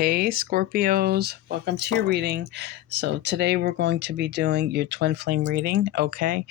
Hey Scorpios, welcome to your reading. So today we're going to be doing your twin flame reading, okay?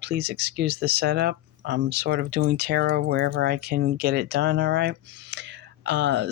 Please excuse the setup. I'm sort of doing tarot wherever I can get it done, all right?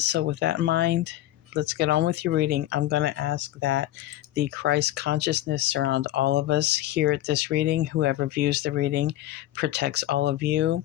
So with that in mind, let's get on with your reading. I'm going to ask that the Christ consciousness surround all of us here at this reading. Whoever views the reading protects all of you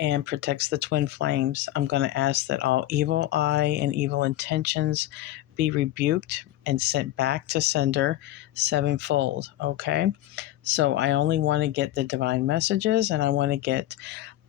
and protects the twin flames. I'm going to ask that all evil eye and evil intentions be rebuked and sent back to sender sevenfold. Okay, so I only want to get the divine messages, and I want to get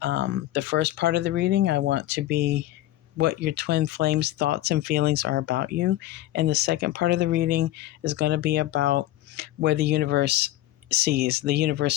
the first part of the reading. I want to be what your twin flames thoughts and feelings are about you, and the second part of the reading is going to be about where the universe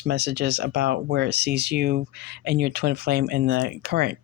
messages about where it sees you and your twin flame in the current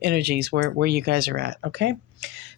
energies where you guys are at. Okay,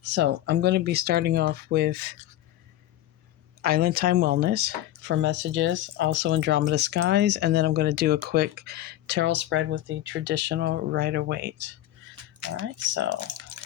so I'm going to be starting off with Island Time Wellness for messages, also Andromeda Skies, and then I'm going to do a quick tarot spread with the traditional Rider-Waite. All right, so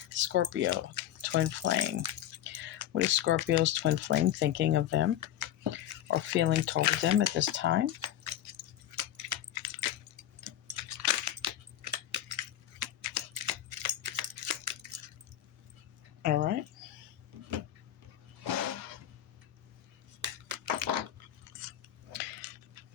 Scorpio, twin flame. What is Scorpio's twin flame thinking of them or feeling towards them at this time? All right.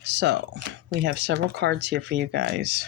So we have several cards here for you guys.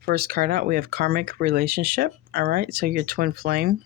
First card out, we have karmic relationship. All right, so your twin flame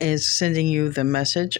is sending you the message,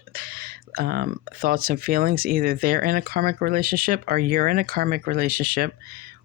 thoughts and feelings. Either they're in a karmic relationship or you're in a karmic relationship,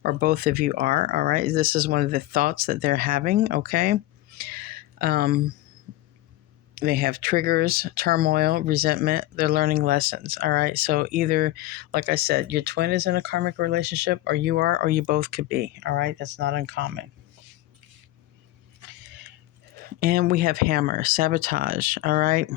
or both of you are. All right, this is one of the thoughts that they're having. Okay. They have triggers, turmoil, resentment. They're learning lessons. All right. So either, like I said, your twin is in a karmic relationship, or you are, or you both could be. All right. That's not uncommon. And we have hammer, sabotage. All right.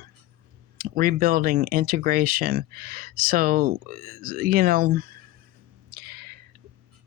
Rebuilding, integration. So,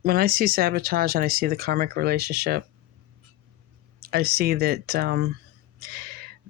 when I see sabotage and I see the karmic relationship, I see that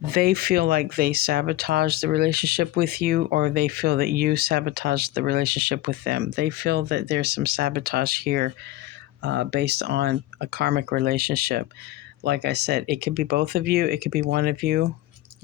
they feel like they sabotage the relationship with you, or they feel that you sabotage the relationship with them. They feel that there's some sabotage here based on a karmic relationship. Like I said, it could be both of you. It could be one of you.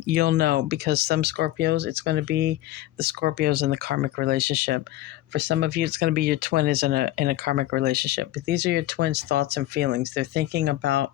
You'll know, because some Scorpios, it's going to be the Scorpios in the karmic relationship. For some of you, it's going to be your twin is in a karmic relationship. But these are your twins' thoughts and feelings. They're thinking about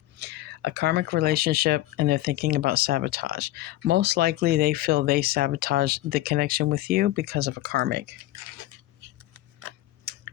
a karmic relationship, and they're thinking about sabotage. Most likely they feel they sabotage the connection with you because of a karmic.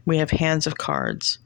We have hands of cards.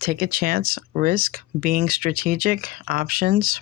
Take a chance, risk, being strategic, options,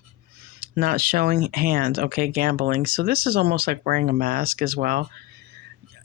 not showing hands, okay, gambling. So this is almost like wearing a mask as well.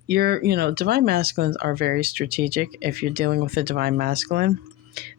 Divine masculines are very strategic. If you're dealing with a divine masculine,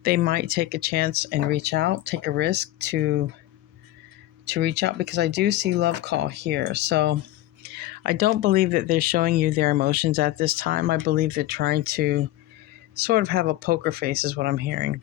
they might take a chance and reach out, take a risk to reach out, because I do see love call here. So I don't believe that they're showing you their emotions at this time. I believe they're trying to sort of have a poker face is what I'm hearing.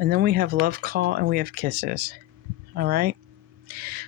And then we have love call and we have kisses. All right.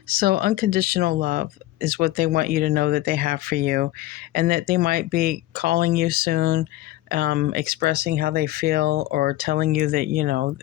So unconditional love is what they want you to know that they have for you, and that they might be calling you soon, expressing how they feel, or telling you that,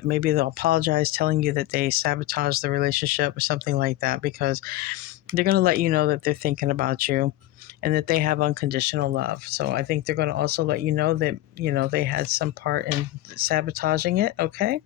maybe they'll apologize, telling you that they sabotage the relationship or something like that, because they're going to let you know that they're thinking about you and that they have unconditional love. So I think they're going to also let you know that, they had some part in sabotaging it, okay?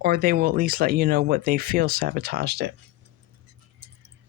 Or they will at least let you know what they feel sabotaged it.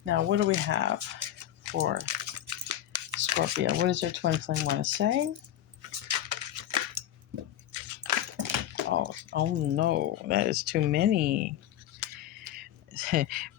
Now, what do we have for Scorpio? What does your twin flame want to say? Oh no, that is too many.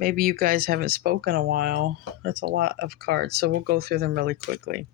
Maybe you guys haven't spoken a while. That's a lot of cards, so we'll go through them really quickly.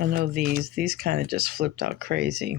I know these kind of just flipped out crazy.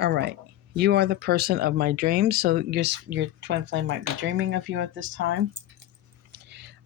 All right. You are the person of my dreams, so your twin flame might be dreaming of you at this time.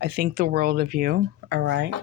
I think the world of you, all right?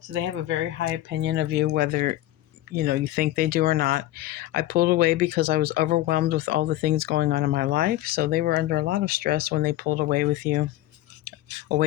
So they have a very high opinion of you, whether you think they do or not. I pulled away because I was overwhelmed with all the things going on in my life. So they were under a lot of stress when they pulled away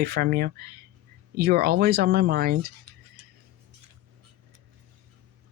from you. You are always on my mind.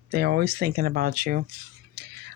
They're always thinking about you.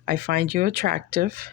I find you attractive.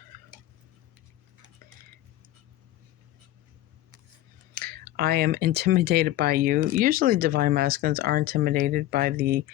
I am intimidated by you. Usually divine masculines are intimidated by the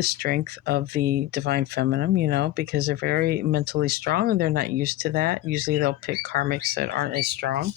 strength of the divine feminine, because they're very mentally strong and they're not used to that. Usually they'll pick karmics that aren't as strong.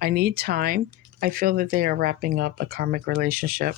I need time. I feel that they are wrapping up a karmic relationship.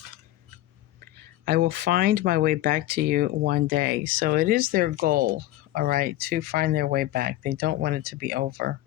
I will find my way back to you one day. So it is their goal, all right, to find their way back. They don't want it to be over.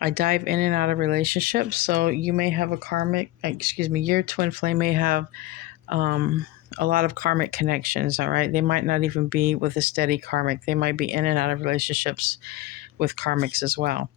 I dive in and out of relationships. So you may have your twin flame may have a lot of karmic connections, all right? They might not even be with a steady karmic. They might be in and out of relationships with karmics as well.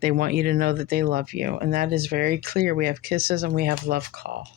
They want you to know that they love you, and that is very clear. We have kisses and we have love call.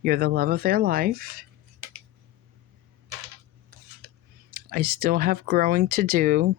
You're the love of their life. I still have growing to do.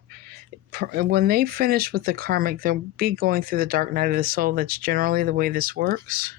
When they finish with the karmic, they'll be going through the dark night of the soul. That's generally the way this works.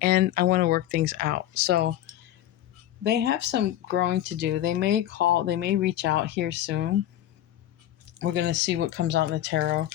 And I want to work things out. So they have some growing to do. They may reach out here soon. We're going to see what comes out in the tarot.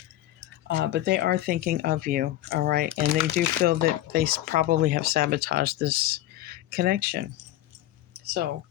But they are thinking of you, all right? And they do feel that they probably have sabotaged this connection. So,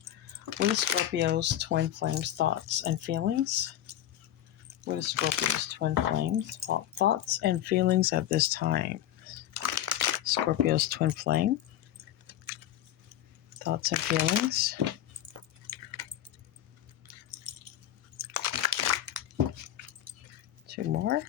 what is Scorpio's twin flames thoughts and feelings? What is Scorpio's twin flames thoughts and feelings at this time? Scorpio's twin flame thoughts and feelings. Two more.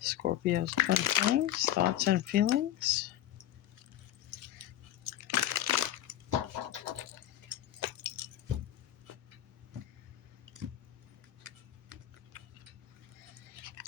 Scorpio's twin flames thoughts and feelings.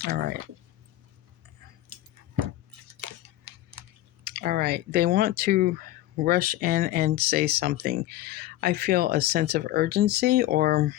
All right. All right. They want to rush in and say something. I feel a sense of urgency, or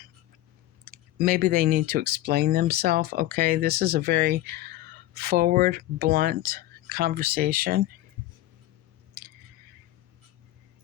maybe they need to explain themselves. Okay. This is a very forward, blunt conversation.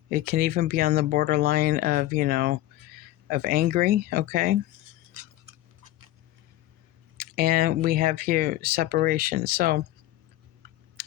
It can even be on the borderline of, of angry. Okay. And we have here separation. So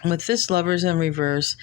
with this lovers in reverse,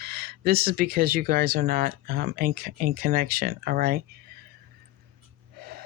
this is because you guys are not in connection. All right.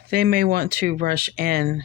They may want to rush in,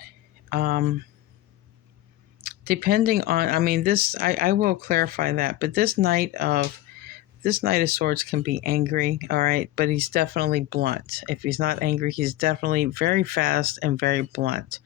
depending on, I will clarify that, but this Knight of Swords can be angry, all right, but he's definitely blunt. If he's not angry, he's definitely very fast and very blunt.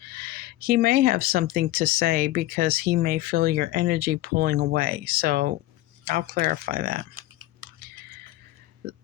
He may have something to say because he may feel your energy pulling away. So I'll clarify that.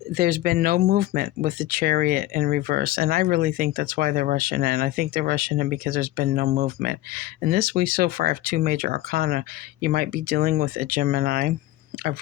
There's been no movement with the Chariot in reverse, and I really think that's why they're rushing in. I think they're rushing in because there's been no movement. And this, we so far have two major arcana. You might be dealing with a Gemini, a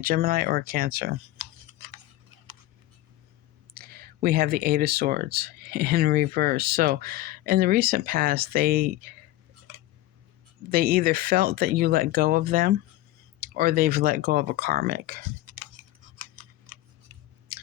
Gemini or a Cancer. We have the Eight of Swords in reverse. So in the recent past, they either felt that you let go of them, or they've let go of a karmic.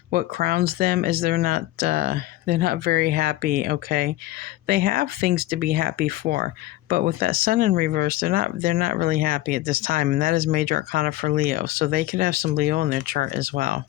What crowns them is they're not very happy. Okay, they have things to be happy for, but with that Sun in reverse, they're not really happy at this time, and that is major arcana for Leo. So they could have some Leo in their chart as well.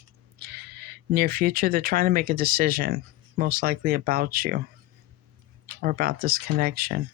Near future, they're trying to make a decision, most likely about you or about this connection.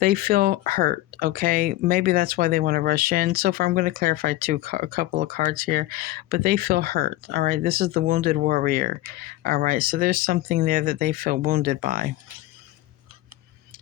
They feel hurt, okay? Maybe that's why they want to rush in. So far, I'm going to clarify a couple of cards here, but they feel hurt, all right? This is the Wounded Warrior, all right? So there's something there that they feel wounded by.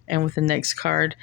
And with the next card,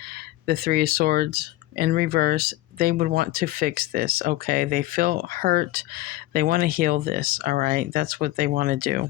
the Three of Swords in reverse, they would want to fix this, okay? They feel hurt. They want to heal this, all right? That's what they want to do.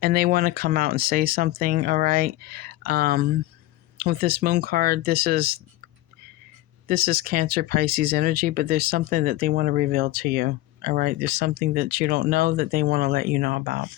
And they want to come out and say something, all right? With this Moon card, this is This is Cancer Pisces energy, but there's something that they want to reveal to you. All right. There's something that you don't know that they want to let you know about.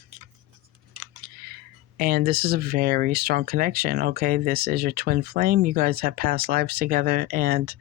And this is a very strong connection. Okay. This is your twin flame. You guys have past lives together. And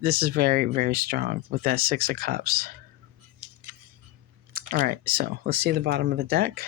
this is very, very strong with that Six of Cups. All right. So let's see the bottom of the deck.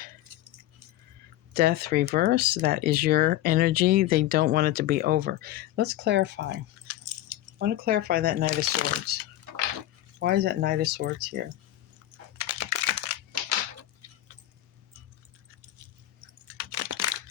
Death reverse. That is your energy. They don't want it to be over. Let's clarify. I want to clarify that Knight of Swords. Why is that Knight of Swords here?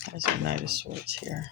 Why is that Knight of Swords here?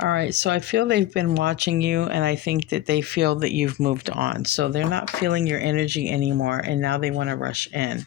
All right, so I feel they've been watching you, and I think that they feel that you've moved on. So they're not feeling your energy anymore, and now they want to rush in.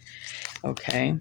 Okay.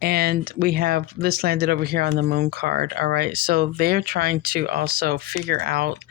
And we have this landed over here on the Moon card. All right, so they're trying to also figure out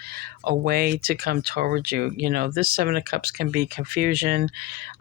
a way to come towards you. You know, this Seven of Cups can be confusion.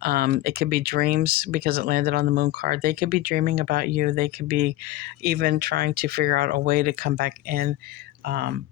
It could be dreams because it landed on the Moon card. They could be dreaming about you. They could be even trying to figure out a way to come back in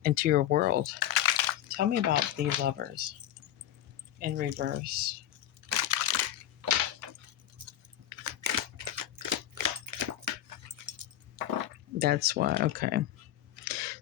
into your world. Tell me about the Lovers in reverse. That's why. Okay.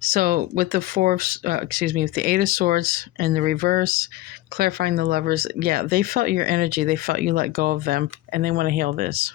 So with the with the Eight of Swords in the reverse, clarifying the Lovers, yeah, they felt your energy. They felt you let go of them, and they want to heal this.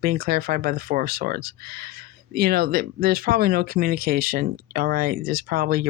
Being clarified by the Four of Swords. You know, there's probably no communication. All right, there's probably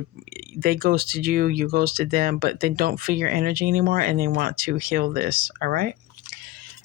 they ghosted you, you ghosted them, but they don't feel your energy anymore, and they want to heal this. All right.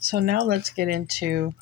So now let's get into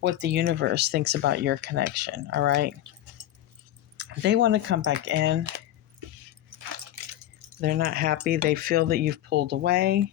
what the universe thinks about your connection. All right. They want to come back in. They're not happy. They feel that you've pulled away.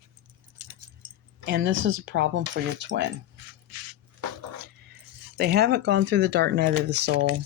And this is a problem for your twin. They haven't gone through the dark night of the soul,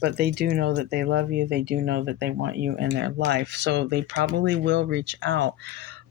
but they do know that they love you. They do know that they want you in their life. So they probably will reach out.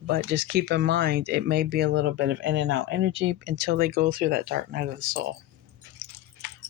But just keep in mind, it may be a little bit of in and out energy until they go through that dark night of the soul.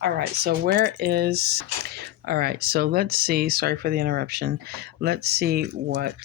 All right, so all right, so let's see. Sorry for the interruption. Let's see what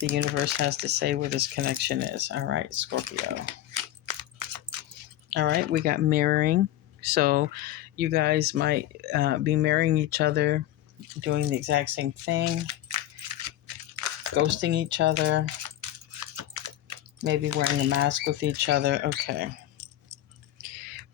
the universe has to say where this connection is. All right, Scorpio. All right, we got mirroring. So you guys might be mirroring each other, doing the exact same thing, ghosting each other, maybe wearing a mask with each other. Okay.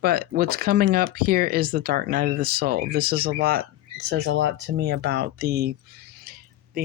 But what's coming up here is the dark night of the soul. This is a lot, it says a lot to me about the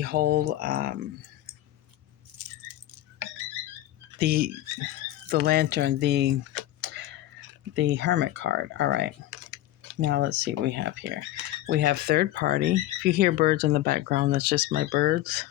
whole, the lantern, the Hermit card. All right. Now let's see what we have here. We have third party. If you hear birds in the background, that's just my birds.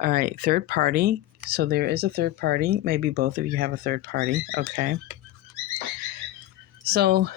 All right. Third party. So there is a third party. Maybe both of you have a third party. Okay. So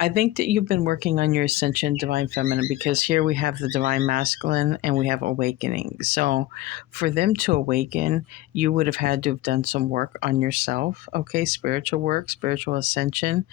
I think that you've been working on your ascension, divine feminine, because here we have the divine masculine and we have awakening. So for them to awaken, you would have had to have done some work on yourself. Okay. Spiritual work, spiritual ascension.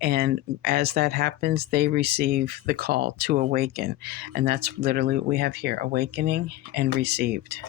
And as that happens, they receive the call to awaken. And that's literally what we have here, awakening and received.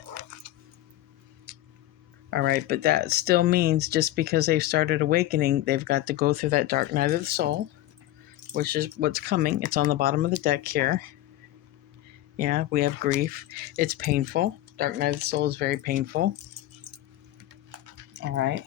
All right, but that still means just because they've started awakening, they've got to go through that dark night of the soul, which is what's coming. It's on the bottom of the deck here. Yeah, we have grief. It's painful. Dark night of the soul is very painful. All right.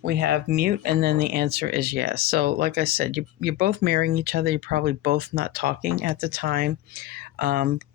We have mute, and then the answer is yes. So like I said, you're both mirroring each other. You're probably both not talking at the time.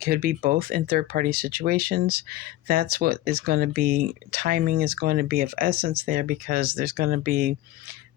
Could be both in third-party situations. That's what is going to be, timing is going to be of essence there, because there's going to be,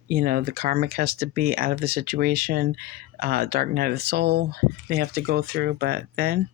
the karmic has to be out of the situation. Dark night of the soul, they have to go through, but then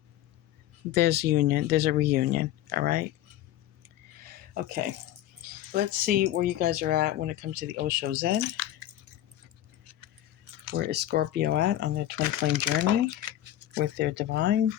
there's a reunion. All right. Okay. Let's see where you guys are at when it comes to the Osho Zen. Where is Scorpio at on their twin flame journey with their divine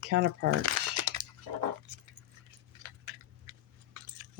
counterpart?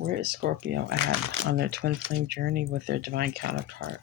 Where is Scorpio at on their twin flame journey with their divine counterpart?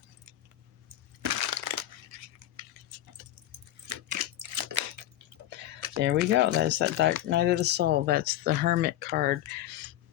There we go. That's that Dark Night of the Soul. That's the Hermit card.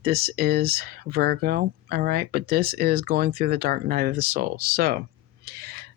This is Virgo, all right? But this is going through the Dark Night of the Soul. So,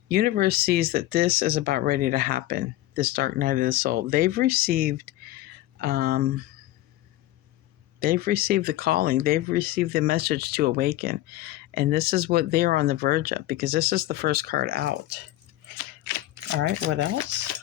universe sees that this is about ready to happen, this Dark Night of the Soul. They've received the calling. They've received the message to awaken. And this is what they're on the verge of, because this is the first card out. All right, what else?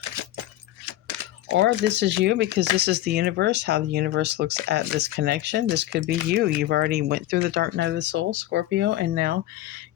Or this is you, because this is the universe, how the universe looks at this connection. This could be you. You've already went through the Dark Night of the Soul, Scorpio, and now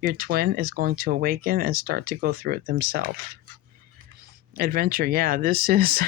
your twin is going to awaken and start to go through it themselves. Adventure, yeah, this is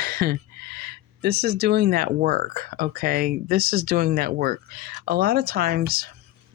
this is doing that work, okay? This is doing that work. A lot of times,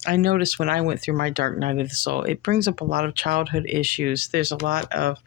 I noticed when I went through my Dark Night of the Soul, it brings up a lot of childhood issues. There's a lot of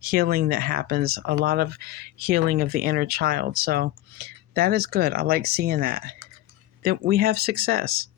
healing that happens, a lot of healing of the inner child. So that is good. I like seeing that. That we have success.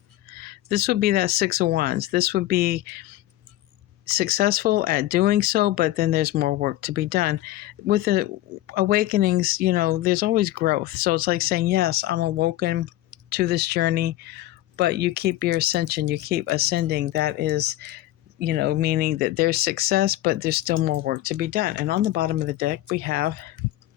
This would be that Six of Wands. This would be successful at doing so, but then there's more work to be done. With the awakenings, you know, there's always growth. So it's like saying, yes, I'm awoken to this journey, but you keep your ascension, you keep ascending. That is, you know, meaning that there's success, but there's still more work to be done. And on the bottom of the deck, we have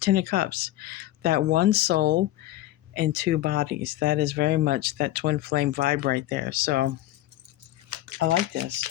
Ten of Cups, that one soul and two bodies. That is very much that twin flame vibe right there. So I like this.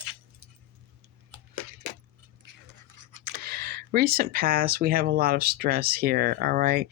Recent past, we have a lot of stress here, all right?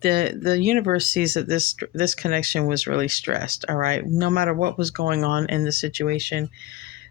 The universe sees that this connection was really stressed, all right? No matter what was going on in the situation,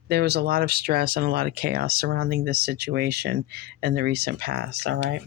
there was a lot of stress and a lot of chaos surrounding this situation in the recent past, all right?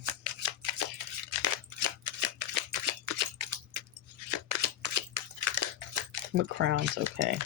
What crowns, okay.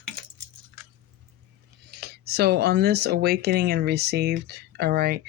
So on this awakening and received, all right,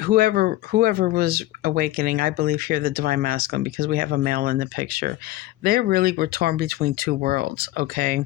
whoever was awakening, I believe here the divine masculine, because we have a male in the picture, they really were torn between two worlds, okay?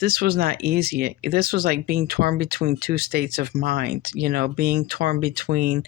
This was not easy. This was like being torn between two states of mind, you know, being torn between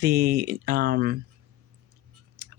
the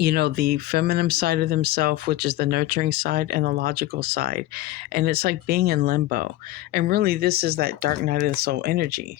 you know, the feminine side of themselves, which is the nurturing side, and the logical side. And it's like being in limbo. And really, this is that Dark Night of the Soul energy.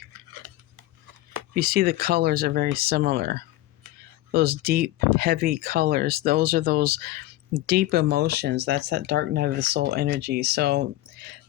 You see the colors are very similar. Those deep, heavy colors, those are those deep emotions. That's that Dark Night of the Soul energy. So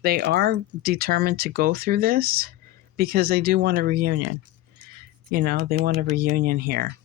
they are determined to go through this because they do want a reunion. You know, they want a reunion here.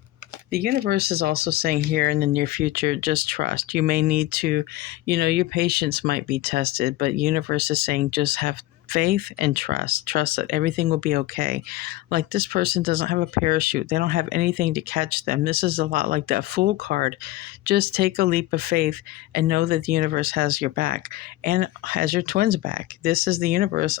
The universe is also saying here in the near future, just trust. You may need to, you know, your patience might be tested, but universe is saying just have faith and trust. Trust that everything will be okay. Like this person doesn't have a parachute. They don't have anything to catch them. This is a lot like that Fool card. Just take a leap of faith and know that the universe has your back and has your twins back. This is the universe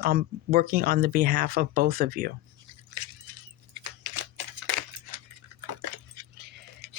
working on the behalf of both of you.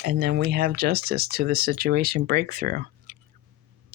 And then we have justice to the situation, breakthrough,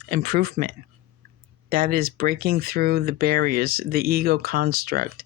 improvement. That is breaking through the barriers, the ego construct.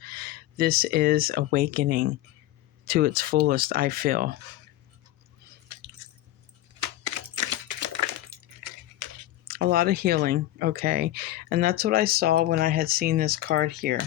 This is awakening to its fullest, I feel. A lot of healing, okay? And that's what I saw when I had seen this card here.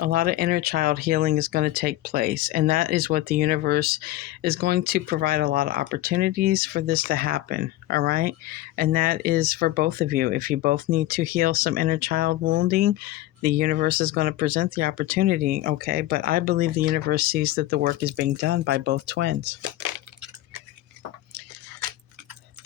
A lot of inner child healing is going to take place. And that is what the universe is going to provide a lot of opportunities for this to happen. All right. And that is for both of you. If you both need to heal some inner child wounding, the universe is going to present the opportunity. Okay. But I believe the universe sees that the work is being done by both twins.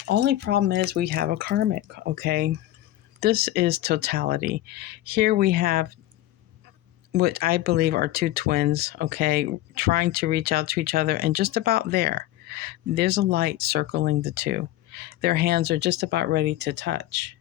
Only problem is we have a karmic. Okay. This is totality. Here we have what I believe are two twins, okay, trying to reach out to each other, and just about there. There's a light circling the two. Their hands are just about ready to touch.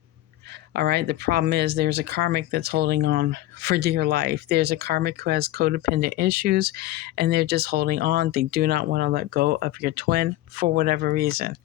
All right, the problem is there's a karmic that's holding on for dear life. There's a karmic who has codependent issues, and they're just holding on. They do not want to let go of your twin for whatever reason.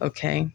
Okay.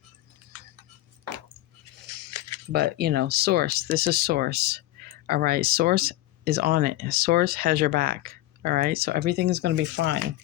But, source, this is source. All right. Source is on it. Source has your back. All right. So everything is going to be fine.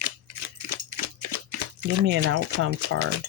Give me an outcome card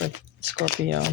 with Scorpio.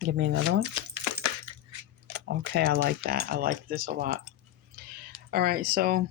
Give me another one. Okay. I like that. I like this a lot. All right. So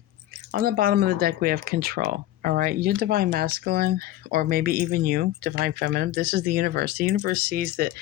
on the bottom of the deck, we have control. All right. You divine masculine, or maybe even you, divine feminine. This is the universe. The universe sees that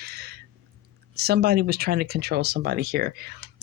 somebody was trying to control somebody here.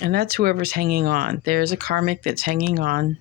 And that's whoever's hanging on. There's a karmic that's hanging on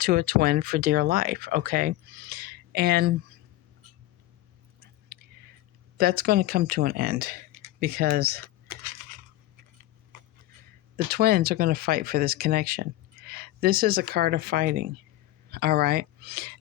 to a twin for dear life, okay? And that's going to come to an end because the twins are going to fight for this connection. This is a card of fighting, all right?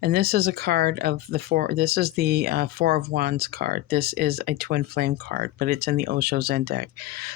And this is a card of the four. This is the Four of Wands card. This is a twin flame card, but it's in the Osho Zen deck.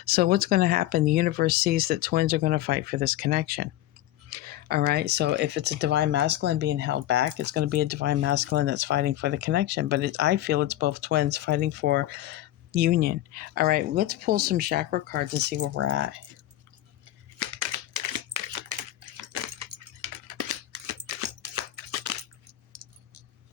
So what's going to happen? The universe sees that twins are going to fight for this connection. All right. So if it's a divine masculine being held back, it's going to be a divine masculine that's fighting for the connection. But I feel it's both twins fighting for union. All right. Let's pull some chakra cards and see where we're at.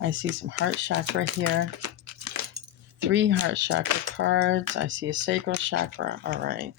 I see some heart chakra here. 3 heart chakra cards. I see a sacral chakra. All right.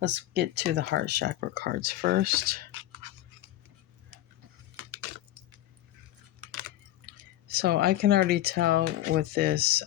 Let's get to the heart chakra cards first. So I can already tell with this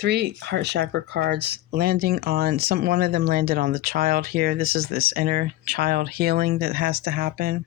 3 heart chakra cards landing on one of them landed on the child here. This is this inner child healing that has to happen.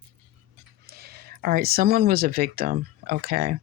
All right, someone was a victim, okay?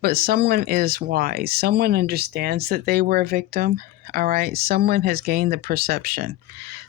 But someone is wise. Someone understands that they were a victim, all right? Someone has gained the perception.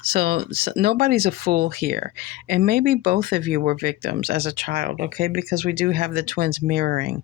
So nobody's a fool here. And maybe both of you were victims as a child, okay? Because we do have the twins mirroring.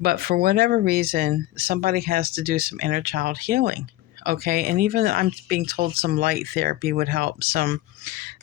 But for whatever reason, somebody has to do some inner child healing, okay? And even I'm being told some light therapy would help.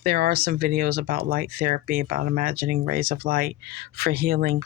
There are some videos about light therapy, about imagining rays of light for healing.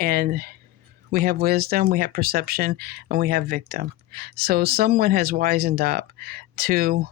And we have wisdom, we have perception, and we have victim. So someone has wisened up to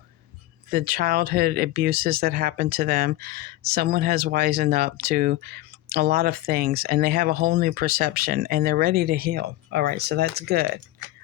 the childhood abuses that happened to them. Someone has wisened up to a lot of things, and they have a whole new perception, and they're ready to heal. All right, so that's good.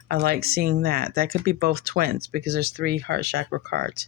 I like seeing that. That could be both twins because there's 3 heart chakra cards.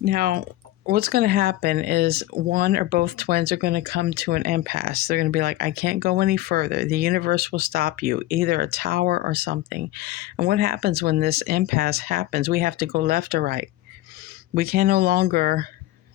Now, what's going to happen is one or both twins are going to come to an impasse. They're going to be like, I can't go any further. The universe will stop you, either a tower or something. And what happens when this impasse happens? We have to go left or right. We can no longer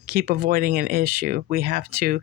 keep avoiding an issue. We have to,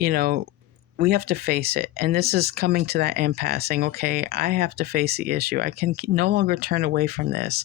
we have to face it. And this is coming to that impassing. Okay, I have to face the issue. I can no longer turn away from this.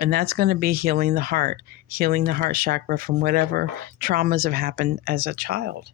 And that's going to be healing the heart chakra from whatever traumas have happened as a child.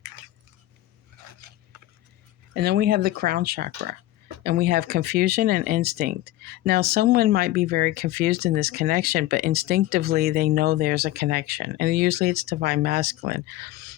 And then we have the crown chakra. And we have confusion and instinct. Now, someone might be very confused in this connection, but instinctively they know there's a connection. And usually it's divine masculine.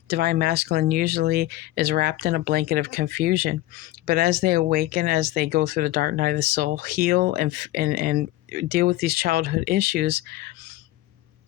Divine masculine usually is wrapped in a blanket of confusion. But as they awaken, as they go through the dark night of the soul, heal and deal with these childhood issues,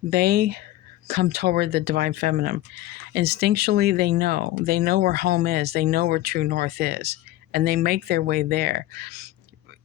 they come toward the divine feminine. Instinctually, they know where home is. They know where true north is. And they make their way there.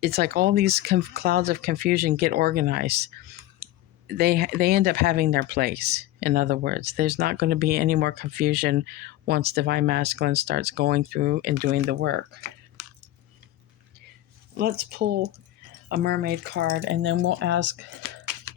It's like all these clouds of confusion get organized. They end up having their place. In other words, there's not going to be any more confusion once divine masculine starts going through and doing the work. Let's pull a mermaid card and then we'll ask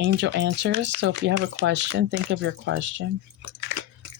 angel answers. So if you have a question, think of your question.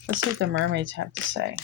Let's see what the mermaids have to say.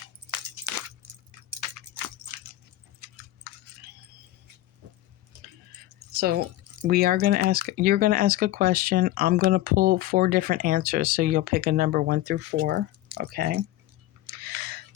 So you're going to ask a question. I'm going to pull 4 different answers. So you'll pick a number 1 through 4. Okay.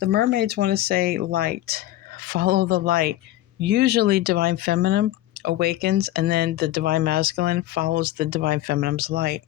The mermaids want to say light. Follow the light. Usually divine feminine awakens and then the divine masculine follows the divine feminine's light.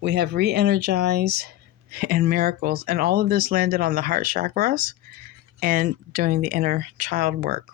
We have re-energize, and miracles. And all of this landed on the heart chakras and doing the inner child work.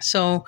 So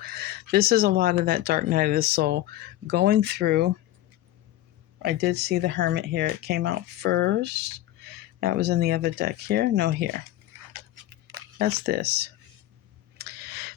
this is a lot of that dark night of the soul going through. I did see the Hermit here. It came out first. That was in the other deck here. No, here. That's this.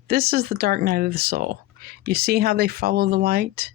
This is the dark night of the soul. You see how they follow the light?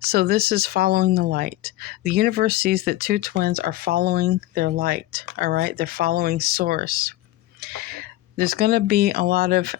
So this is following the light. The universe sees that two twins are following their light. All right? They're following source. There's going to be a lot of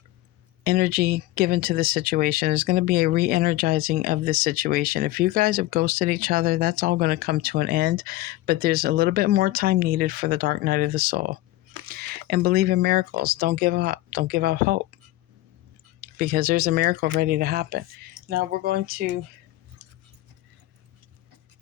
energy given to the situation. There's going to be a re-energizing of this situation. If you guys have ghosted each other, that's all going to come to an end. But there's a little bit more time needed for the dark night of the soul. And believe in miracles. Don't give up. Don't give up hope. Because there's a miracle ready to happen. Now we're going to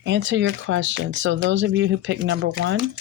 answer your question. So those of you who picked number 1,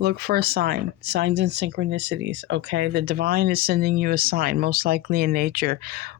look for a sign. Signs and synchronicities, okay? The divine is sending you a sign, most likely in nature.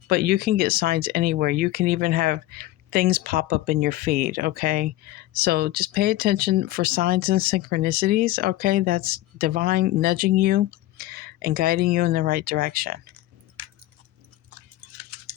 But you can get signs anywhere. You can even have things pop up in your feed, okay? So just pay attention for signs and synchronicities, okay? That's divine nudging you and guiding you in the right direction.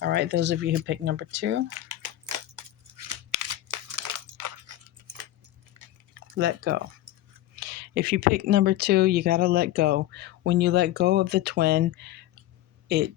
All right, those of you who picked number 2, let go. If you pick number 2, you got to let go. When you let go of the twin, it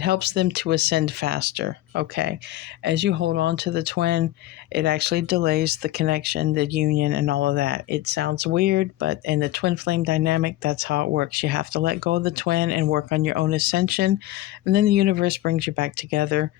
helps them to ascend faster, okay? As you hold on to the twin, it actually delays the connection, the union, and all of that. It sounds weird, but in the twin flame dynamic, that's how it works. You have to let go of the twin and work on your own ascension, and then the universe brings you back together.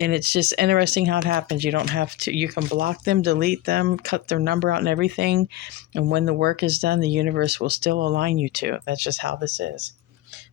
And it's just interesting how it happens. You don't have to, you can block them, delete them, cut their number out and everything. And when the work is done, the universe will still align you to. That's just how this is.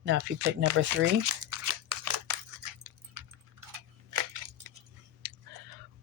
Now, if you pick number 3,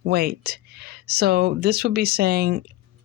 wait. So this would be saying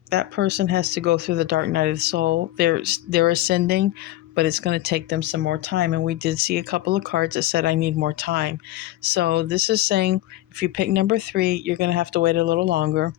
that person has to go through the dark night of the soul. They're ascending, but it's going to take them some more time. And we did see a couple of cards that said, I need more time. So this is saying, if you pick number 3, you're going to have to wait a little longer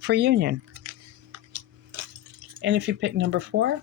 for union. And if you pick number 4,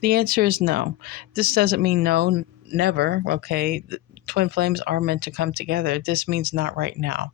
the answer is no. This doesn't mean no, never, okay? The twin flames are meant to come together. This means not right now.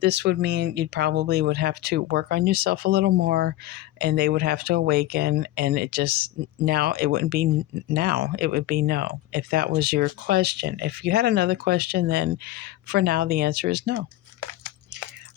This would mean you probably would have to work on yourself a little more, and they would have to awaken, and it just, now, it wouldn't be now, it would be no, if that was your question. If you had another question, then for now, the answer is no.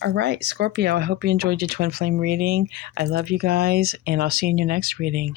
All right, Scorpio, I hope you enjoyed your twin flame reading. I love you guys, and I'll see you in your next reading.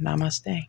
Namaste.